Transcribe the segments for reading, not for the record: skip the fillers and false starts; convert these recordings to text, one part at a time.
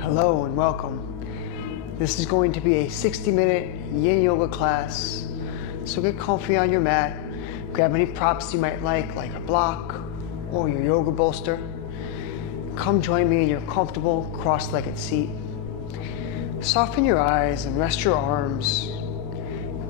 Hello and welcome. This is going to be a 60-minute yin yoga class. So get comfy on your mat, grab any props you might like a block or your yoga bolster. Come join me in your comfortable cross-legged seat. Soften your eyes and rest your arms.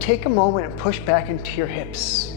Take a moment and push back into your hips.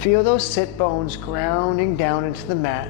Feel those sit bones grounding down into the mat.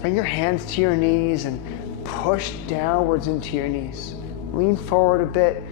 Bring your hands to your knees and push downwards into your knees. Lean forward a bit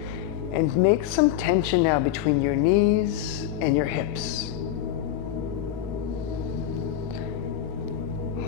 and make some tension now between your knees and your hips.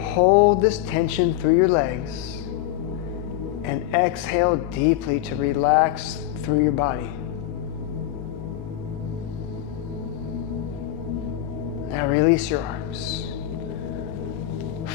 Hold this tension through your legs and exhale deeply to relax through your body. Now release your arms.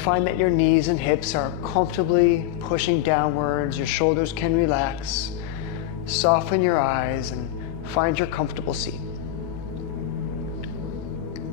Find that your knees and hips are comfortably pushing downwards. Your shoulders can relax. Soften your eyes and find your comfortable seat.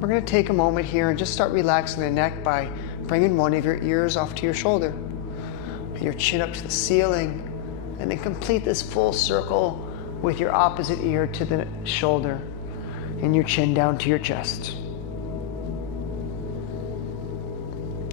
We're going to take a moment here and just start relaxing the neck by bringing one of your ears off to your shoulder, your chin up to the ceiling, and then complete this full circle with your opposite ear to the shoulder and your chin down to your chest.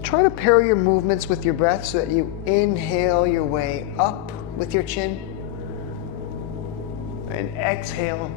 Try to pair your movements with your breath so that you inhale your way up with your chin and exhale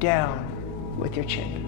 down with your chin.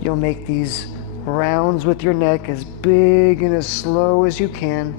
You'll make these rounds with your neck as big and as slow as you can.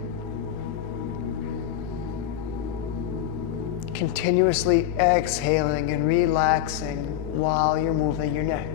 Continuously exhaling and relaxing while you're moving your neck.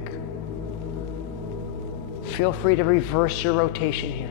Feel free to reverse your rotation here.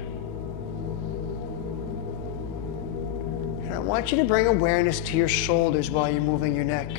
And I want you to bring awareness to your shoulders while you're moving your neck.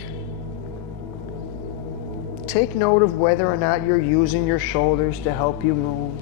Take note of whether or not you're using your shoulders to help you move.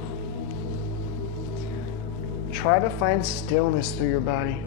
Try to find stillness through your body.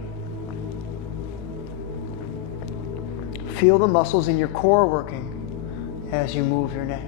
Feel the muscles in your core working as you move your neck.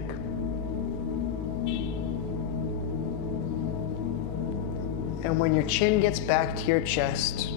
And when your chin gets back to your chest,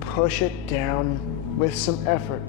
push it down with some effort.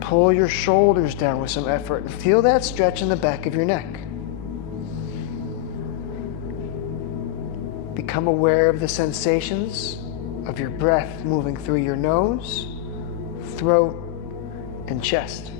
Pull your shoulders down with some effort and feel that stretch in the back of your neck. Become aware of the sensations of your breath moving through your nose, throat, and chest.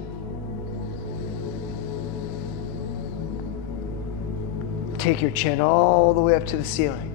Take your chin all the way up to the ceiling.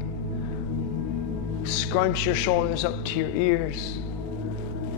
Scrunch your shoulders up to your ears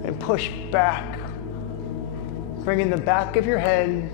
and push back, bringing the back of your head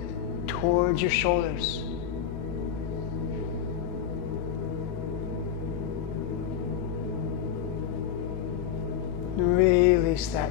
towards your shoulders. Release that.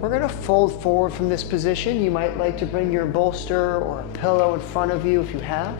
We're going to fold forward from this position. You might like to bring your bolster or a pillow in front of you if you have.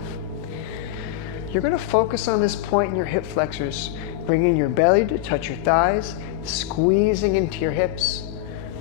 You're going to focus on this point in your hip flexors, bringing your belly to touch your thighs, squeezing into your hips.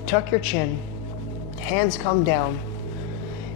Tuck your chin, hands come down,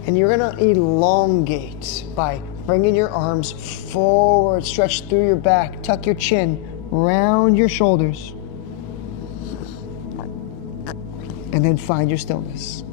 and you're going to elongate by bringing your arms forward, stretch through your back, tuck your chin, round your shoulders, and then find your stillness.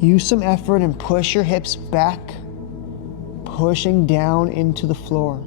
Use some effort and push your hips back, pushing down into the floor.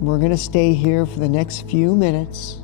We're going to stay here for the next few minutes.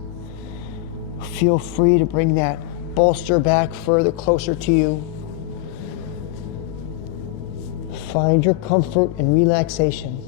Feel free to bring that bolster back further closer to you. Find your comfort and relaxation.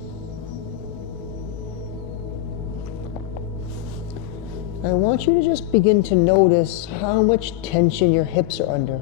I want you to just begin to notice how much tension your hips are under,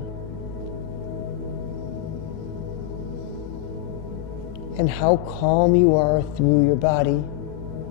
and how calm you are through your body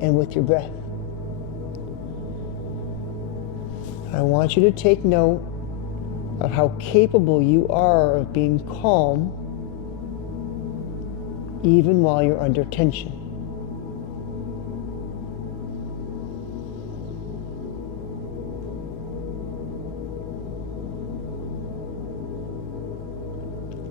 and with your breath. I want you to take note of how capable you are of being calm even while you're under tension.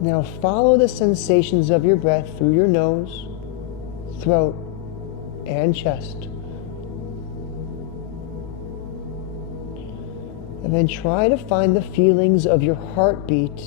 Now follow the sensations of your breath through your nose, throat, and chest. And then try to find the feelings of your heartbeat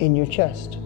in your chest.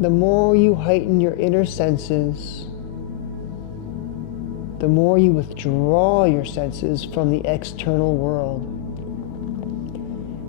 The more you heighten your inner senses, the more you withdraw your senses from the external world.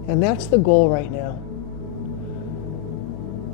And that's the goal right now.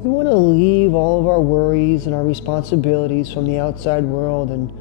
We want to leave all of our worries and our responsibilities from the outside world and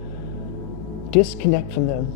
disconnect from them.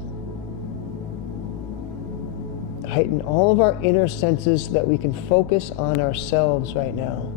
Heighten all of our inner senses so that we can focus on ourselves right now.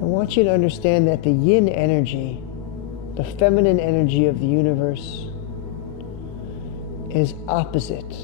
I want you to understand that the yin energy, the feminine energy of the universe, is opposite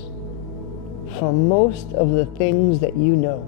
from most of the things that you know.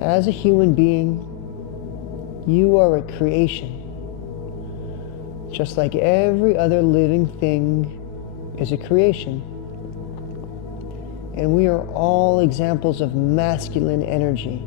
As a human being, you are a creation. Just like every other living thing is a creation. And we are all examples of masculine energy.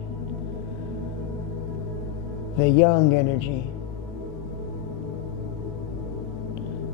The young energy.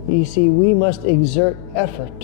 You see, we must exert effort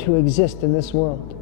to exist in this world,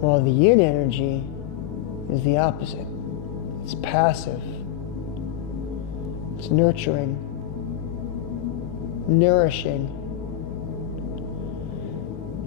while the yin energy is the opposite. It's passive. It's nurturing, nourishing.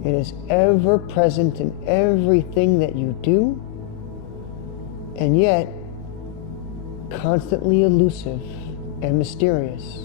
It is ever present in everything that you do, and yet constantly elusive and mysterious.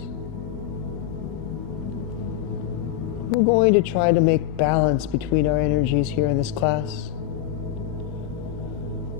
We're going to try to make balance between our energies here in this class.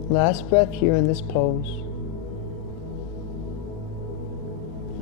Last breath here in this pose.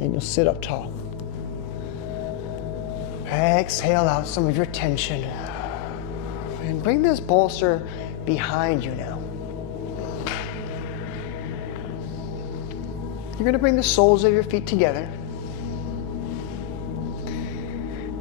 And you'll sit up tall. Exhale out some of your tension. And bring this bolster behind you now. You're going to bring the soles of your feet together.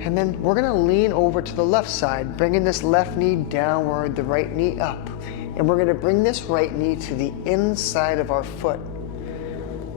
And then we're going to lean over to the left side, bringing this left knee downward, the right knee up. And we're going to bring this right knee to the inside of our foot.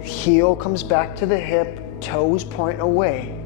Heel comes back to the hip, toes point away.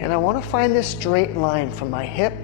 And I want to find this straight line from my hip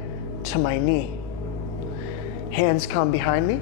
to my knee. Hands come behind me.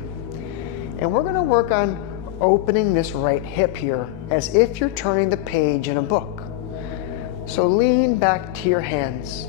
And we're going to work on opening this right hip here as if you're turning the page in a book. So lean back to your hands.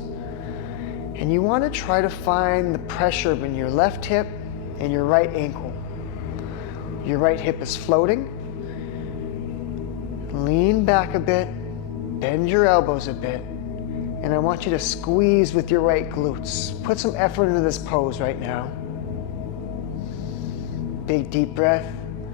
And you want to try to find the pressure in your left hip and your right ankle. Your right hip is floating. Lean back a bit, bend your elbows a bit, and I want you to squeeze with your right glutes. Put some effort into this pose right now. Big deep breath.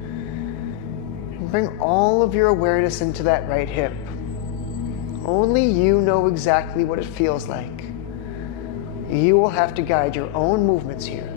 And bring all of your awareness into that right hip. Only you know exactly what it feels like. You will have to guide your own movements here.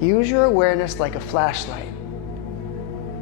Use your awareness like a flashlight.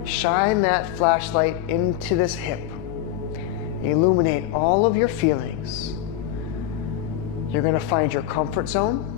Shine that flashlight into this hip. Illuminate all of your feelings. You're going to find your comfort zone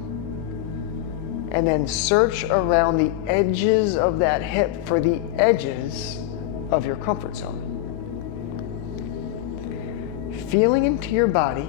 and then search around the edges of that hip for the edges of your comfort zone. Feeling into your body,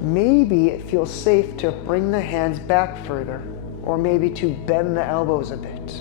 maybe it feels safe to bring the hands back further, or maybe to bend the elbows a bit.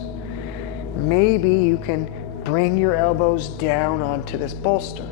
Maybe you can bring your elbows down onto this bolster.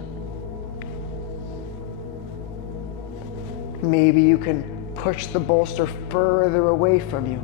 Maybe you can push the bolster further away from you.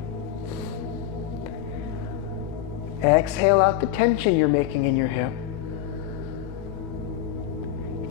Exhale out the tension you're making in your hip.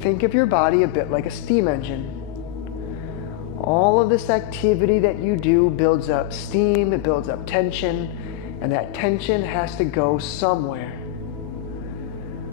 Think of your body a bit like a steam engine. All of this activity that you do builds up steam, it builds up tension, and that tension has to go somewhere.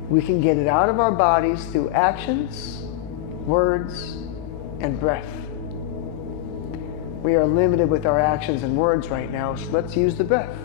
We can get it out of our bodies through actions, words, and breath. We are limited with our actions and words right now, so let's use the breath.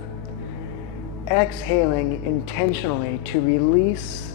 Exhaling intentionally to release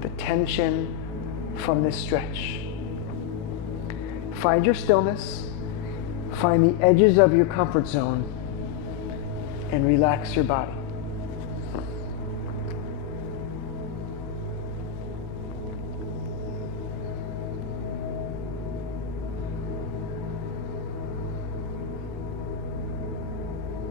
the tension from this stretch. Find your stillness, find the edges of your comfort zone, and relax your body.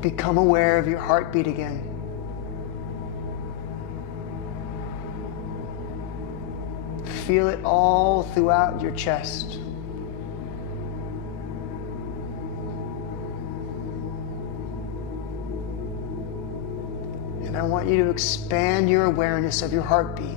Become aware of your heartbeat again. Feel it all throughout your chest. And I want you to expand your awareness of your heartbeat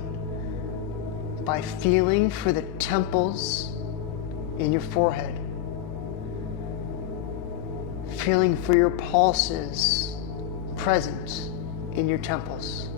by feeling for the temples in your forehead. Feeling for your pulses present in your temples.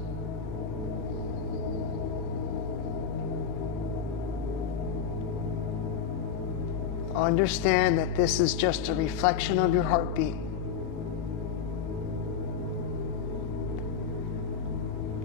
Understand that this is just a reflection of your heartbeat.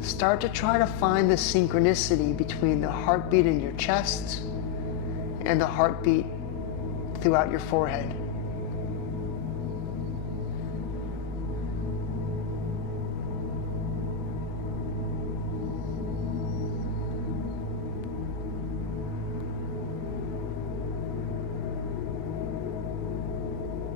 Start to try to find the synchronicity between the heartbeat in your chest and the heartbeat throughout your forehead.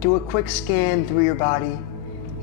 Do a quick scan through your body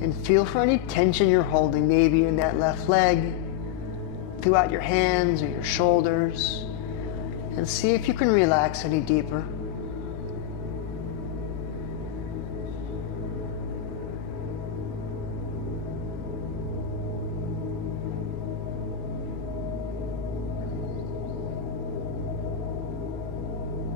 and feel for any tension you're holding, maybe in that left leg, throughout your hands or your shoulders, and see if you can relax any deeper.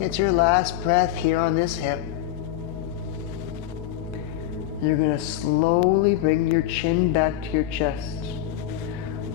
It's your last breath here on this hip. You're going to slowly bring your chin back to your chest.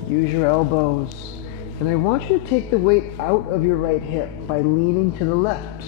Use your elbows. And I want you to take the weight out of your right hip by leaning to the left.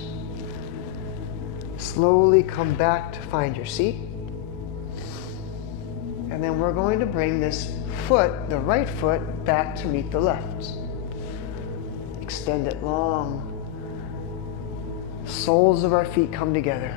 Slowly come back to find your seat. And then we're going to bring this foot, the right foot, back to meet the left. Extend it long. Soles of our feet come together.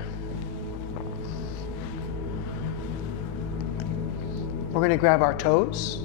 We're going to grab our toes.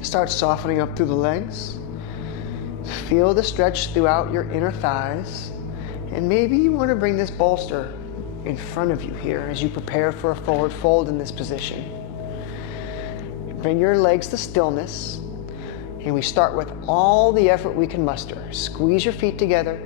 Start softening up through the legs. Feel the stretch throughout your inner thighs. And maybe you want to bring this bolster in front of you here as you prepare for a forward fold in this position. Bring your legs to stillness. And we start with all the effort we can muster. Squeeze your feet together.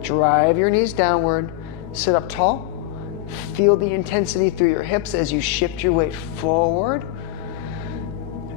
Drive your knees downward, sit up tall, feel the intensity through your hips as you shift your weight forward.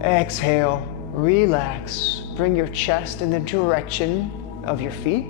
Exhale, relax, bring your chest in the direction of your feet,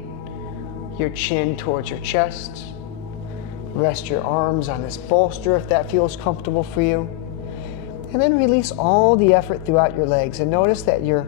your chin towards your chest. Rest your arms on this bolster if that feels comfortable for you. And then release all the effort throughout your legs and notice that your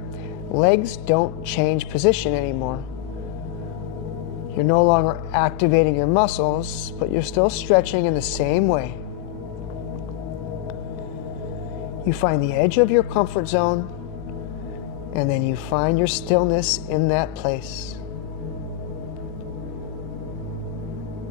legs don't change position anymore. You're no longer activating your muscles, but you're still stretching in the same way. You find the edge of your comfort zone, and then you find your stillness in that place.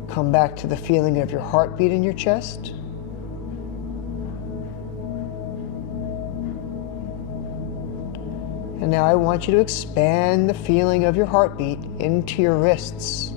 Come back to the feeling of your heartbeat in your chest. And now I want you to expand the feeling of your heartbeat into your wrists.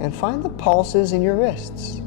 And find the pulses in your wrists.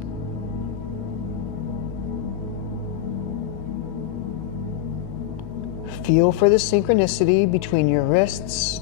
Feel for the synchronicity between your wrists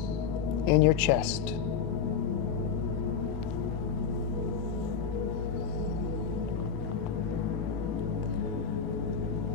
and your chest.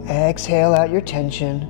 Exhale out your tension.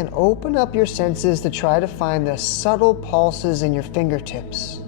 And open up your senses to try to find the subtle pulses in your fingertips.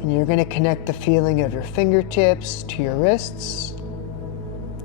And you're going to connect the feeling of your fingertips to your wrists,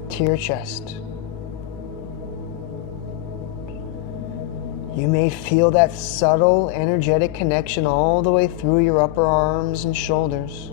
to your chest. You may feel that subtle, energetic connection all the way through your upper arms and shoulders.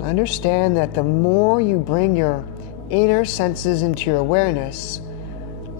Understand that the more you bring your inner senses into your awareness,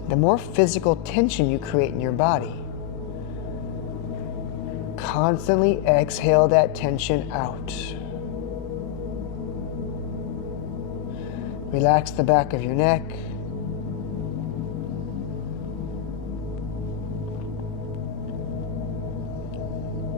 the more physical tension you create in your body. Constantly exhale that tension out. Relax the back of your neck.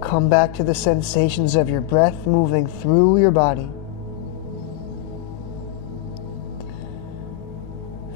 Come back to the sensations of your breath moving through your body.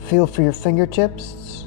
Feel for your fingertips,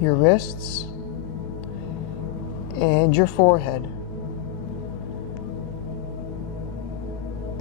your wrists, and your forehead.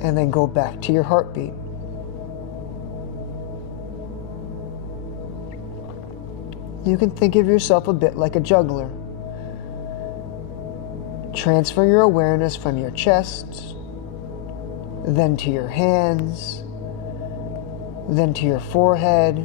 And then go back to your heartbeat. You can think of yourself a bit like a juggler. Transfer your awareness from your chest, then to your hands, then to your forehead,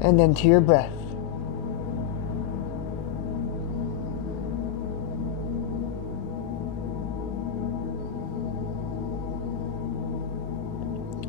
and then to your breath.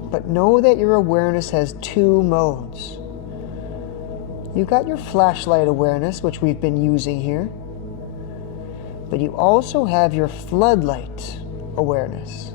But know that your awareness has two modes. You got your flashlight awareness, which we've been using here, but you also have your floodlight awareness.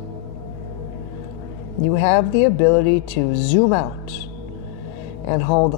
You have the ability to zoom out and hold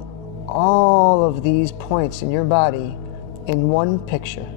all of these points in your body in one picture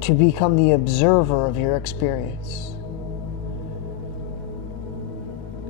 to become the observer of your experience.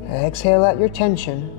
Exhale out your tension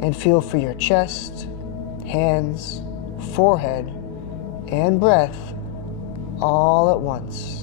and feel for your chest, hands, forehead, and breath all at once.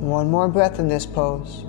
One more breath in this pose.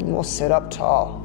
And we'll sit up tall.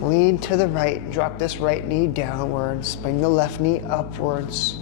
Lean to the right, drop this right knee downwards, bring the left knee upwards.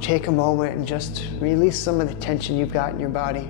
Take a moment and just release some of the tension you've got in your body.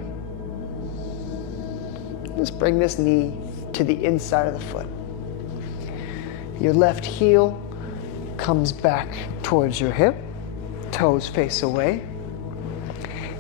Just bring this knee to the inside of the foot. Your left heel comes back towards your hip, toes face away.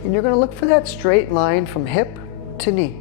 And you're going to look for that straight line from hip to knee.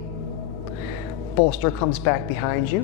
Bolster comes back behind you.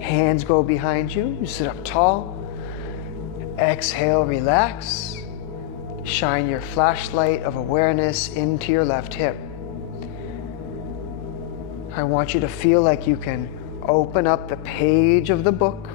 Hands go behind you. You sit up tall. Exhale, relax. Shine your flashlight of awareness into your left hip. I want you to feel like you can open up the page of the book,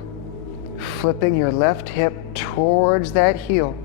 flipping your left hip towards that heel.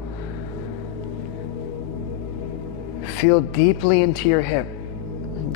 Feel deeply into your hip.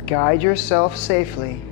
Guide yourself safely.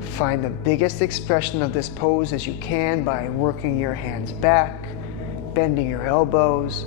Find the biggest expression of this pose as you can by working your hands back, bending your elbows,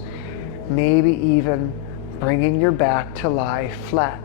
maybe even bringing your back to lie flat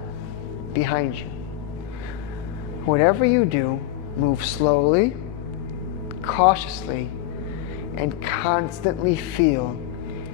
behind you. Whatever you do, move slowly, cautiously, and constantly feel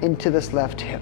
into this left hip.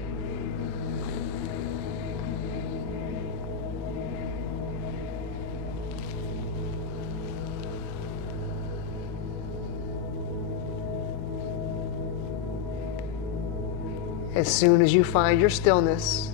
As soon as you find your stillness,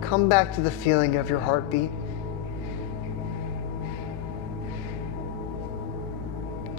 come back to the feeling of your heartbeat.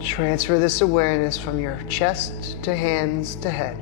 Transfer this awareness from your chest to hands to head.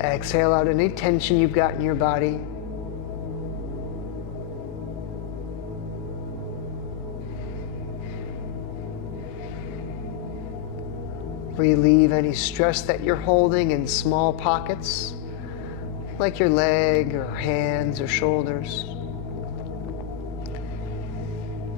Exhale out any tension you've got in your body. relieve any stress that you're holding in small pockets, like your leg or hands or shoulders.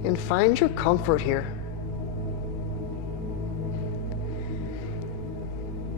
And find your comfort here.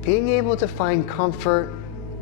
Being able to find comfort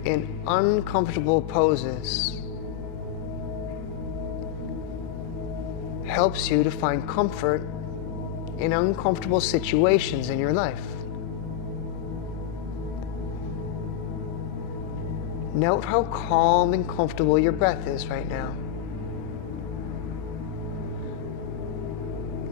in uncomfortable poses helps you to find comfort in uncomfortable situations in your life. Note how calm and comfortable your breath is right now.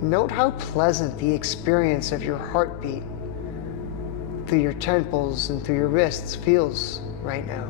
Note how pleasant the experience of your heartbeat through your temples and through your wrists feels right now.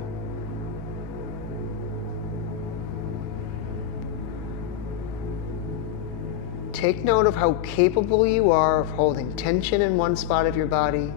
Take note of how capable you are of holding tension in one spot of your body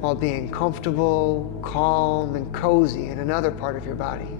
while being comfortable, calm, and cozy in another part of your body.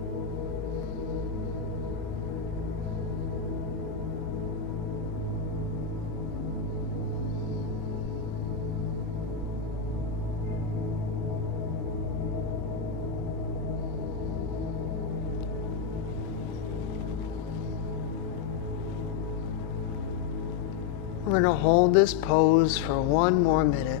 We're going to hold this pose for one more minute.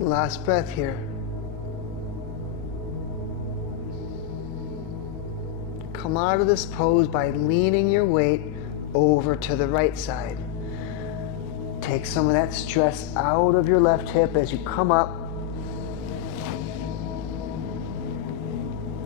Last breath here. Come out of this pose by leaning your weight over to the right side. Take some of that stress out of your left hip as you come up.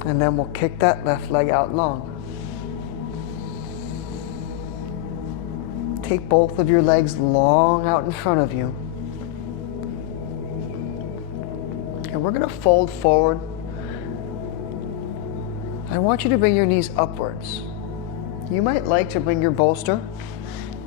And then we'll kick that left leg out long. Take both of your legs long out in front of you. And we're going to fold forward. I want you to bring your knees upwards. You might like to bring your bolster,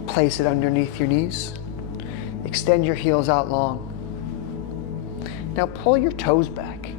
place it underneath your knees. Extend your heels out long. Now pull your toes back.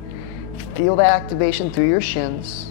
Feel the activation through your shins.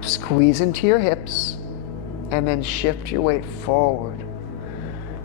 Squeeze into your hips and then shift your weight forward.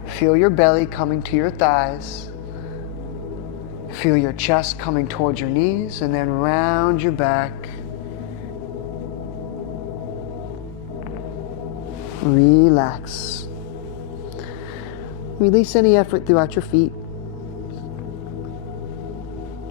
Feel your belly coming to your thighs. Feel your chest coming towards your knees and then round your back. Relax. Release any effort throughout your feet.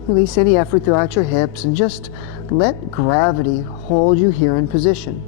Release any effort throughout your hips and just let gravity hold you here in position.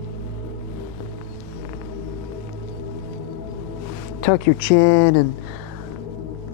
Tuck your chin and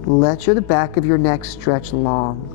let the back of your neck stretch long.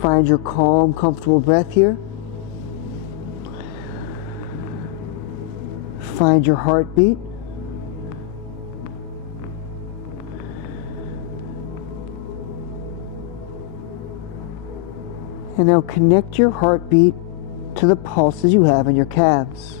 Find your calm, comfortable breath here. Find your heartbeat. And now connect your heartbeat to the pulses you have in your calves.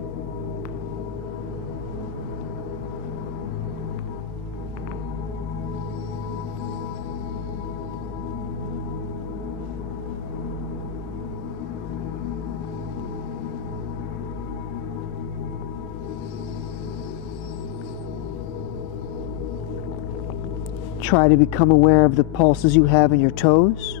Try to become aware of the pulses you have in your toes.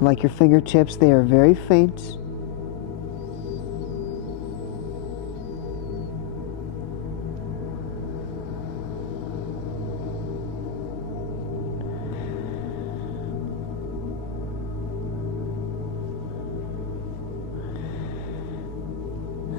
Like your fingertips, they are very faint.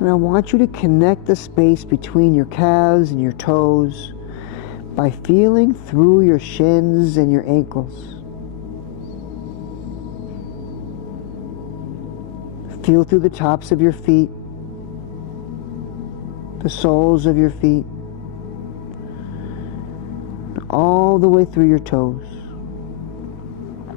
And I want you to connect the space between your calves and your toes by feeling through your shins and your ankles. Feel through the tops of your feet, the soles of your feet, all the way through your toes.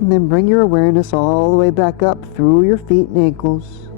And then bring your awareness all the way back up through your feet and ankles,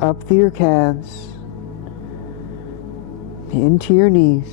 up through your calves, into your knees,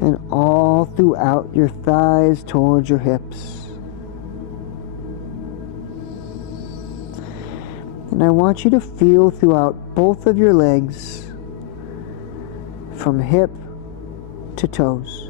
and all throughout your thighs towards your hips. And I want you to feel throughout both of your legs, from hip to toes.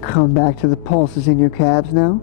Come back to the pulses in your calves now.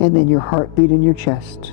And then your heartbeat in your chest.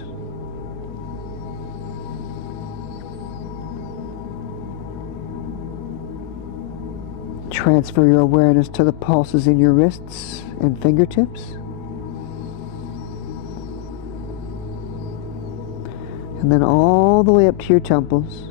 Transfer your awareness to the pulses in your wrists and fingertips. And then all the way up to your temples.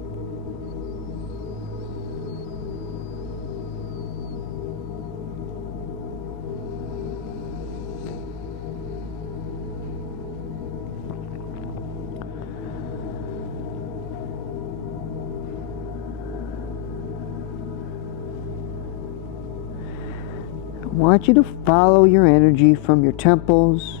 I want you to follow your energy from your temples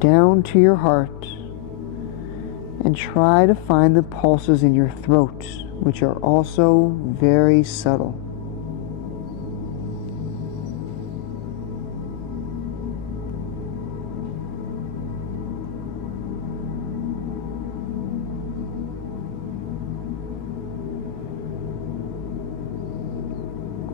down to your heart and try to find the pulses in your throat, which are also very subtle.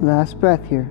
Last breath here.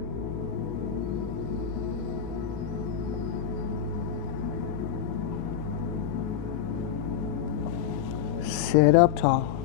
Sit up tall.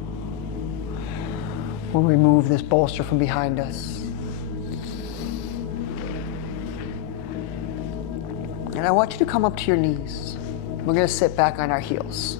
We'll remove this bolster from behind us. And I want you to come up to your knees. We're going to sit back on our heels.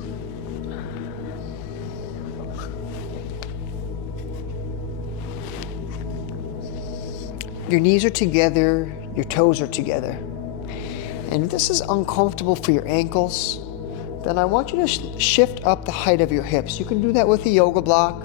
Your knees are together, your toes are together. And if this is uncomfortable for your ankles, then I want you to shift up the height of your hips. You can do that with a yoga block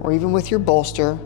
or even with your bolster,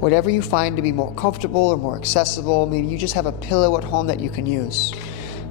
whatever you find to be more comfortable or more accessible. Maybe you just have a pillow at home that you can use.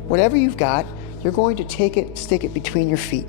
Whatever you've got, you're going to take it, stick it between your feet,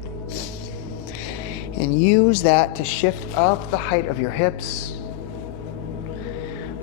and use that to shift up the height of your hips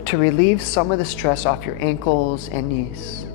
to relieve some of the stress off your ankles and knees.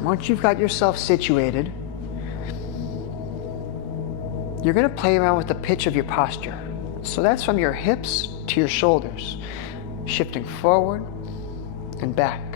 Once you've got yourself situated, you're going to play around with the pitch of your posture. So that's from your hips to your shoulders, shifting forward and back.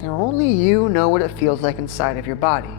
Now only you know what it feels like inside of your body.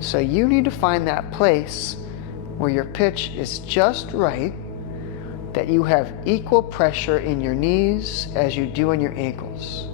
So you need to find that place where your pitch is just right, that you have equal pressure in your knees as you do in your ankles.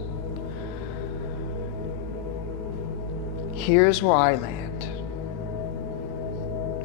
Here's where I land.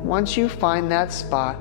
Once you find that spot,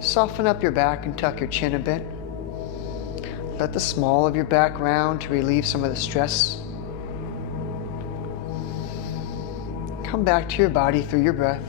soften up your back and tuck your chin a bit. Let the small of your back round to relieve some of the stress. Come back to your body through your breath,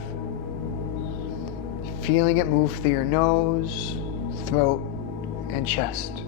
feeling it move through your nose, throat, and chest.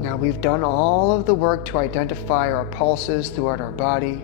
Now we've done all of the work to identify our pulses throughout our body.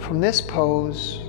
From this pose,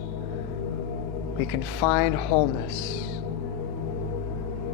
we can find wholeness.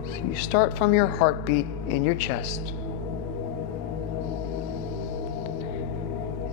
So you start from your heartbeat in your chest.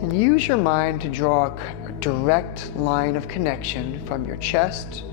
And use your mind to draw a direct line of connection from your chest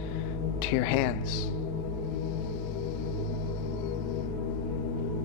to your hands.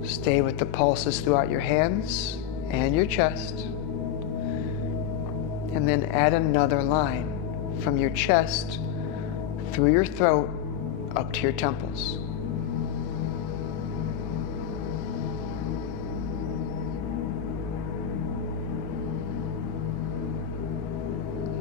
Stay with the pulses throughout your hands and your chest. And then add another line from your chest through your throat up to your temples.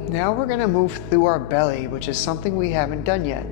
Now we're going to move through our belly, which is something we haven't done yet.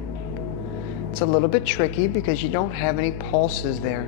It's a little bit tricky because you don't have any pulses there.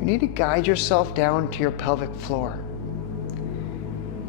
You need to guide yourself down to your pelvic floor.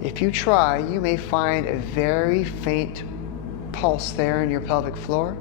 If you try, you may find a very faint pulse there in your pelvic floor.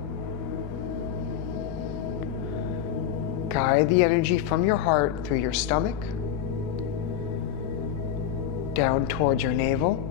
Guide the energy from your heart through your stomach, down towards your navel,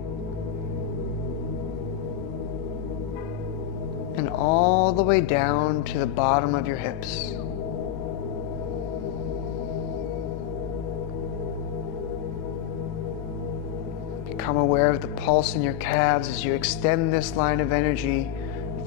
and all the way down to the bottom of your hips. Become aware of the pulse in your calves as you extend this line of energy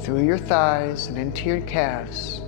through your thighs and into your calves.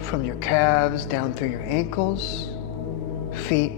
From your calves down through your ankles, feet,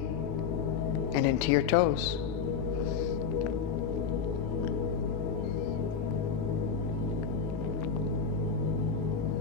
and into your toes.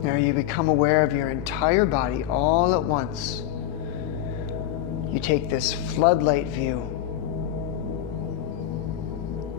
Now you become aware of your entire body all at once. You take this floodlight view.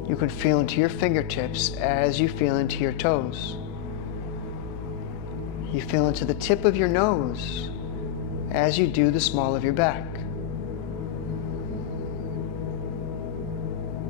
You can feel into your fingertips as you feel into your toes. You feel into the tip of your nose as you do the small of your back.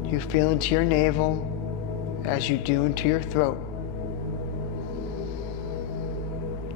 You feel into your navel as you do into your throat.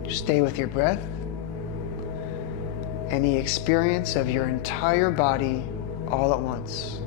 Stay with your breath and the experience of your entire body all at once.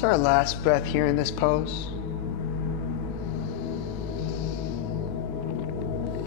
It's our last breath here in this pose.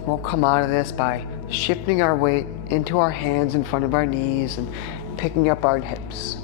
We'll come out of this by shifting our weight into our hands in front of our knees and picking up our hips.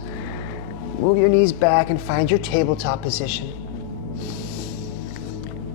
Move your knees back and find your tabletop position.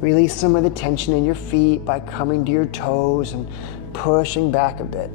Release some of the tension in your feet by coming to your toes and pushing back a bit.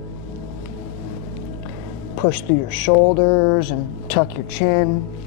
Push through your shoulders and tuck your chin.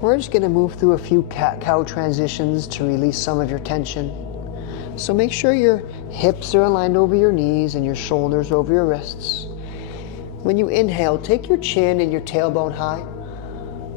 We're just going to move through a few cat-cow transitions to release some of your tension. So make sure your hips are aligned over your knees and your shoulders over your wrists. When you inhale, take your chin and your tailbone high.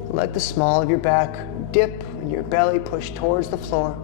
Let the small of your back dip and your belly push towards the floor.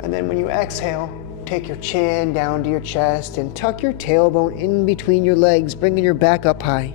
And then when you exhale, take your chin down to your chest and tuck your tailbone in between your legs, bringing your back up high.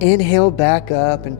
Inhale back up and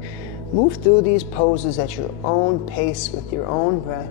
move through these poses at your own pace with your own breath.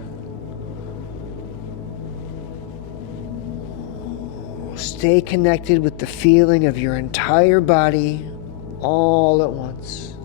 Stay connected with the feeling of your entire body all at once.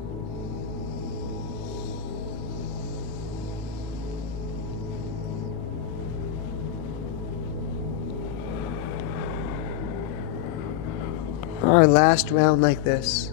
Our last round like this.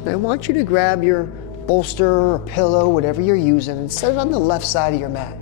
And I want you to grab your bolster or pillow, whatever you're using, and set it on the left side of your mat.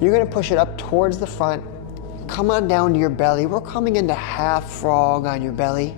You're going to push it up towards the front. Come on down to your belly. We're coming into half frog on your belly.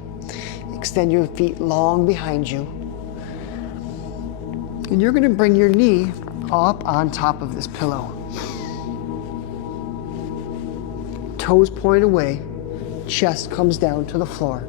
Extend your feet long behind you. And you're going to bring your knee up on top of this pillow. Toes point away. Chest comes down to the floor.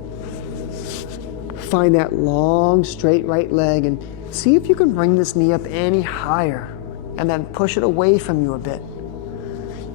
Find that long, straight right leg and see if you can bring this knee up any higher and then push it away from you a bit.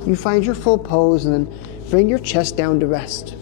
You find your full pose and then bring your chest down to rest.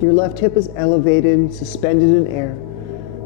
Your left hip is elevated, suspended in air.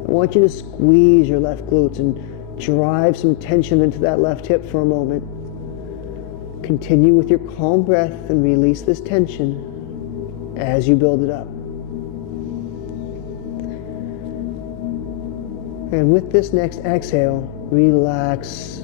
I want you to squeeze your left glutes and drive some tension into that left hip for a moment. Continue with your calm breath and release this tension as you build it up. And with this next exhale, relax.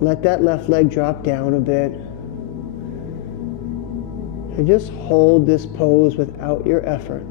Let that left leg drop down a bit. And just hold this pose without your effort.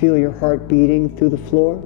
Feel your heart beating through the floor.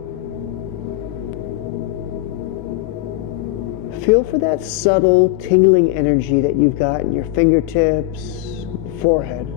Feel for that subtle tingling energy that you've got in your fingertips, forehead.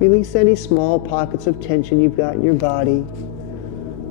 Release any small pockets of tension you've got in your body,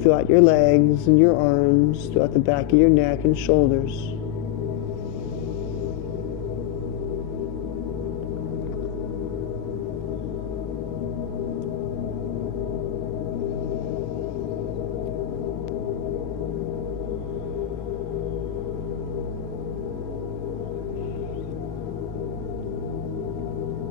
throughout your legs and your arms, throughout the back of your neck and shoulders.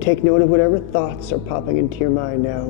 Take note of whatever thoughts are popping into your mind now.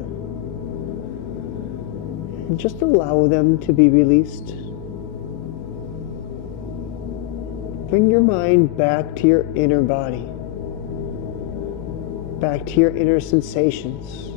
And just allow them to be released. Bring your mind back to your inner body, back to your inner sensations.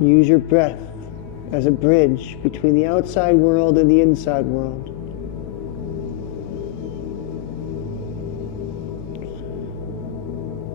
Use your breath as a bridge between the outside world and the inside world.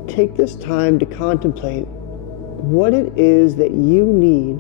Take this time to contemplate what it is that you need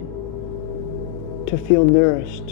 to feel nourished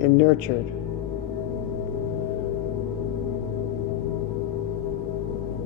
and nurtured.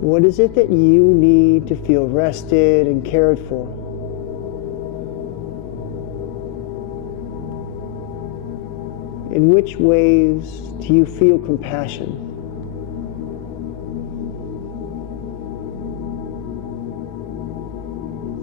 What is it that you need to feel rested and cared for? In which ways do you feel compassion?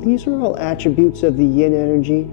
These are all attributes of the yin energy.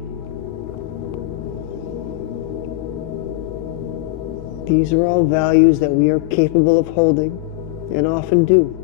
These are all values that we are capable of holding, and often do.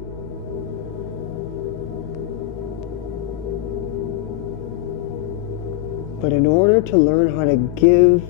But in order to learn how to give,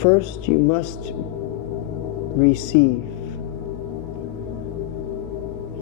first you must receive.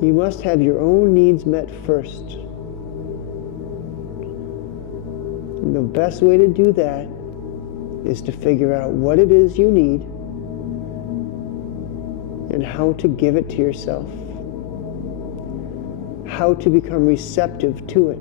You must have your own needs met first. And the best way to do that is to figure out what it is you need and how to give it to yourself. How to become receptive to it.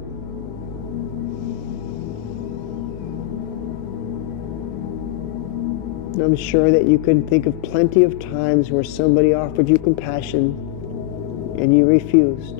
And I'm sure that you can think of plenty of times where somebody offered you compassion and you refused.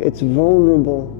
It's vulnerable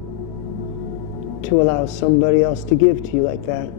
to allow somebody else to give to you like that.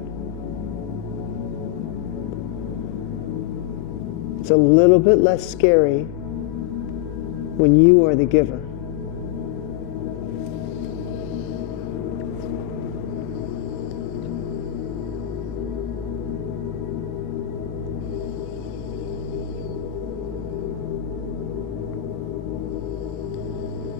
It's a little bit less scary when you are the giver.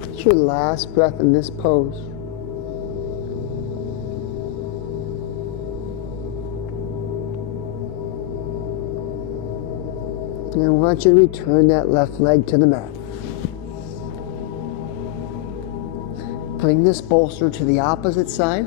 It's your last breath in this pose. And I want you to return that left leg to the mat. Bring this bolster to the opposite side.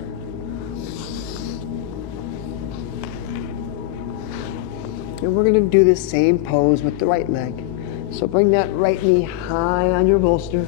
And we're going to do the same pose with the right leg. So bring that right knee high on your bolster.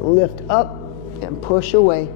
Lift up and push away,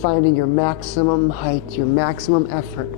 finding your maximum height, your maximum effort.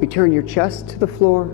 Return your chest to the floor.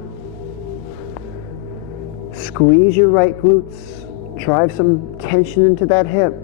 Squeeze your right glutes. Drive some tension into that hip.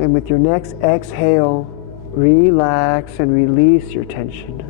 And with your next exhale, relax and release your tension.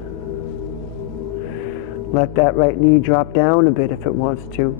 Let that right knee drop down a bit if it wants to.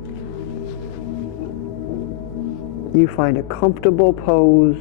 You find a comfortable pose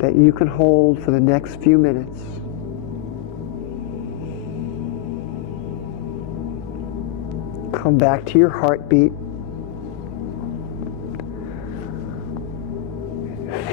that you can hold for the next few minutes. Come back to your heartbeat.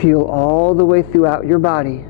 Feel all the way throughout your body.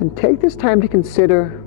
And take this time to consider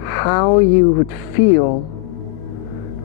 how you would feel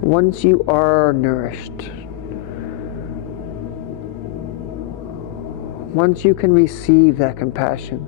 once you are nourished. Once you can receive that compassion.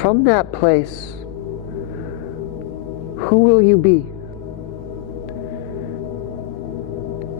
From that place, who will you be?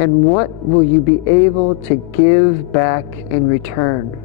And what will you be able to give back in return?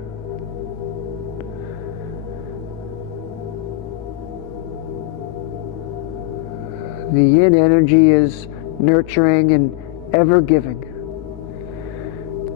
The yin energy is nurturing and ever giving.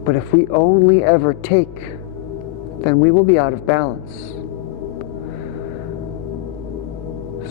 But if we only ever take, then we will be out of balance.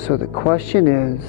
So the question is,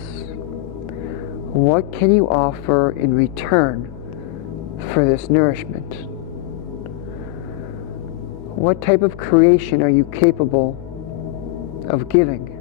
what can you offer in return for this nourishment? What type of creation are you capable of giving?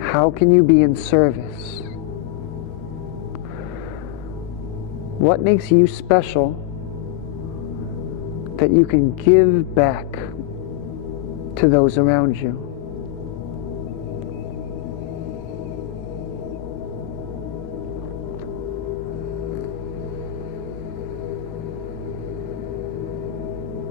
How can you be in service? What makes you special that you can give back to those around you?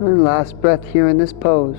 And last breath here in this pose.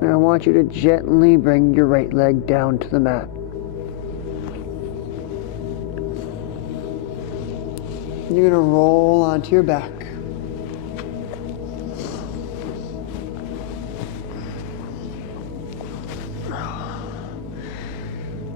And I want you to gently bring your right leg down to the mat. You're going to roll onto your back.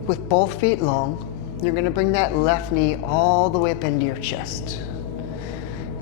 With both feet long, you're going to bring that left knee all the way up into your chest.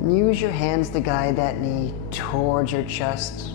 And use your hands to guide that knee towards your chest.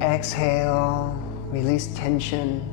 Exhale, release tension,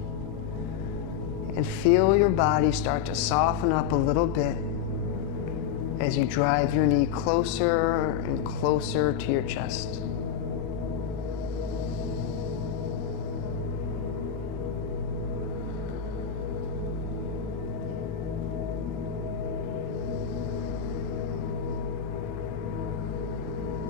and feel your body start to soften up a little bit as you drive your knee closer and closer to your chest.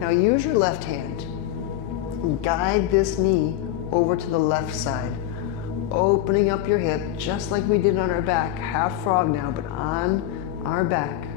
Now use your left hand and guide this knee over to the left side, opening up your hip just like we did on our back, half frog now, but on our back.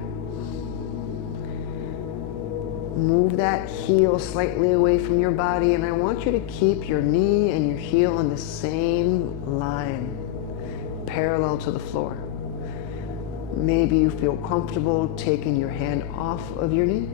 Move that heel slightly away from your body, and I want you to keep your knee and your heel on the same line, parallel to the floor. Maybe you feel comfortable taking your hand off of your knee,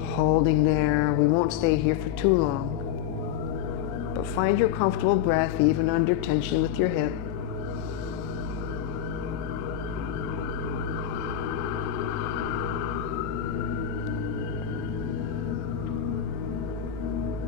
holding there. We won't stay here for too long, but find your comfortable breath even under tension with your hip.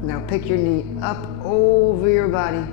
Now pick your knee up over your body,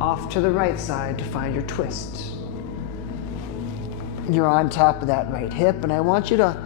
off to the right side to find your twist. You're on top of that right hip, and I want you to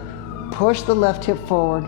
Push the left hip forward.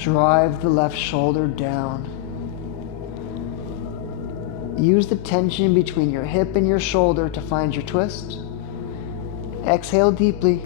Drive the left shoulder down. Use the tension between your hip and your shoulder to find your twist. Exhale deeply.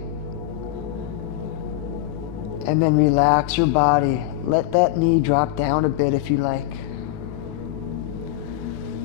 And then relax your body. Let that knee drop down a bit if you like.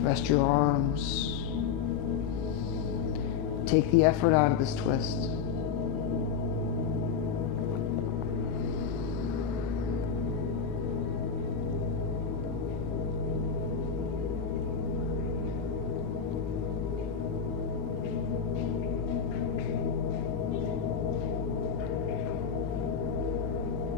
Rest your arms. Take the effort out of this twist.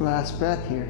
Last breath here.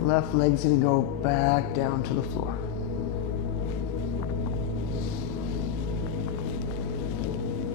Left leg's gonna go back down to the floor.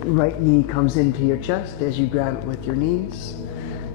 Right knee comes into your chest as you grab it with your knees.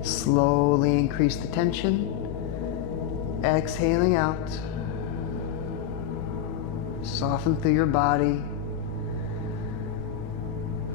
Slowly increase the tension. Exhaling out. Soften through your body.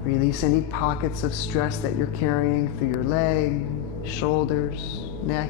Release any pockets of stress that you're carrying through your leg, shoulders, neck.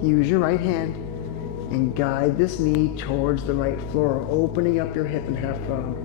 Use your right hand and guide this knee towards the right floor, opening up your hip in half round.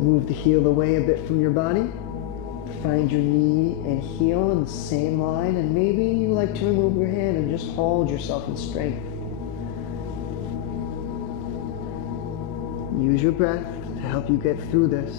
Move the heel away a bit from your body. Find your knee and heel in the same line, and maybe you like to remove your hand and just hold yourself in strength. Use your breath to help you get through this.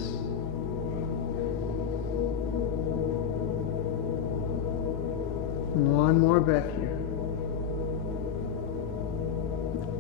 One more breath here.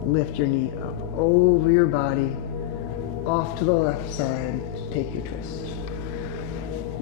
Lift your knee up over your body, off to the left side to take your twist.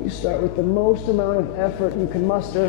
You start with the most amount of effort you can muster.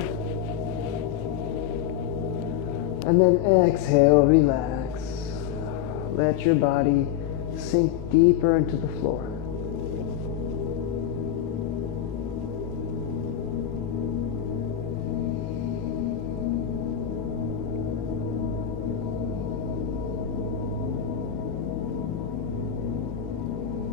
And then exhale, relax. Let your body sink deeper into the floor.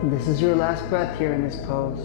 This is your last breath here in this pose.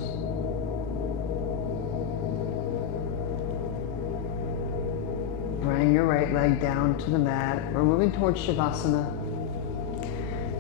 Bring your right leg down to the mat. We're moving towards Shavasana.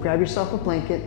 Grab yourself a blanket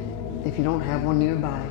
if you don't have one nearby.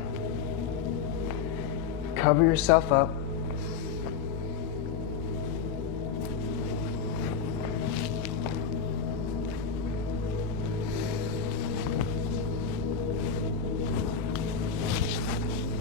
Cover yourself up.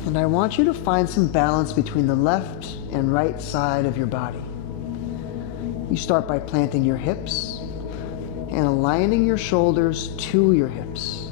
And I want you to find some balance between the left and right side of your body. You start by planting your hips and aligning your shoulders to your hips.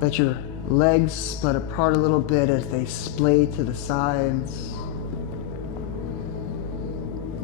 Let your legs split apart a little bit as they splay to the sides.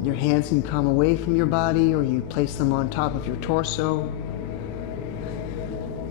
Your hands can come away from your body, or you place them on top of your torso.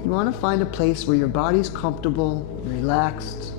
You want to find a place where your body's comfortable, relaxed,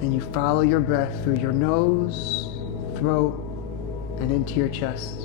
and you follow your breath through your nose, throat, and into your chest.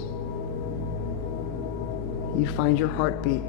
You find your heartbeat.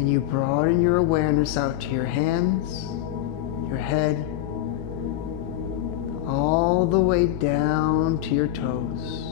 And you broaden your awareness out to your hands, your head, all the way down to your toes.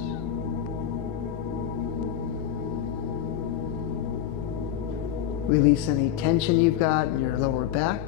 Release any tension you've got in your lower back,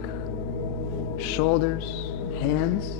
shoulders, hands.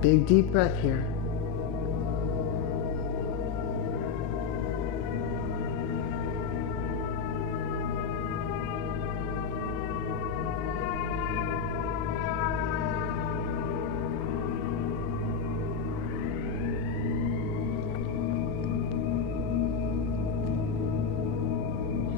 Big deep breath here.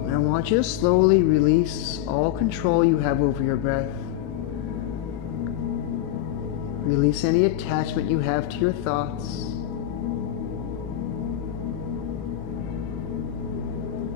I want you to slowly release all control you have over your breath. Release any attachment you have to your thoughts.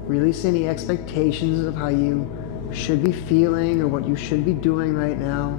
Release any expectations of how you should be feeling or what you should be doing right now.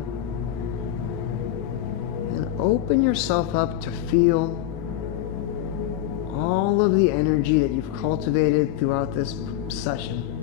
And open yourself up to feel all of the energy that you've cultivated throughout this session.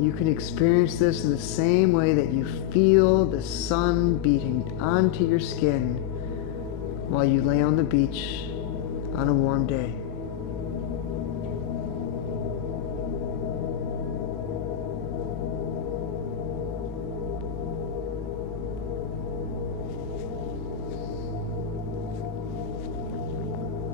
You can experience this in the same way that you feel the sun beating onto your skin while you lay on the beach on a warm day.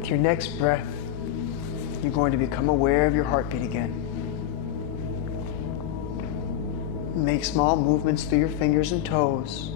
With your next breath, you're going to become aware of your heartbeat again. Make small movements through your fingers and toes.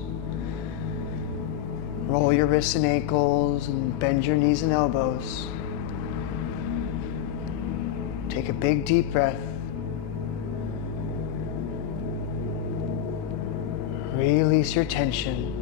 Roll your wrists and ankles and bend your knees and elbows. Take a big deep breath. Release your tension.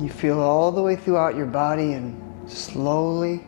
You feel all the way throughout your body and slowly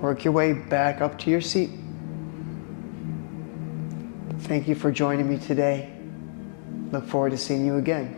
work your way back up to your seat. Thank you for joining me today. Look forward to seeing you again.